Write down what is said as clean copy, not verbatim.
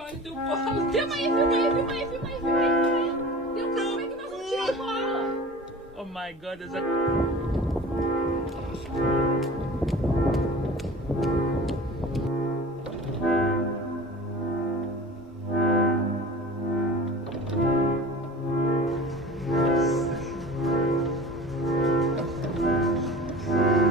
pariu, tem um colo. Filma aí, filma aí, filma aí, filma aí, filma aí, filma aí. Tem um colo, como é que nós vamos tirar o colo? Oh my god, there's a...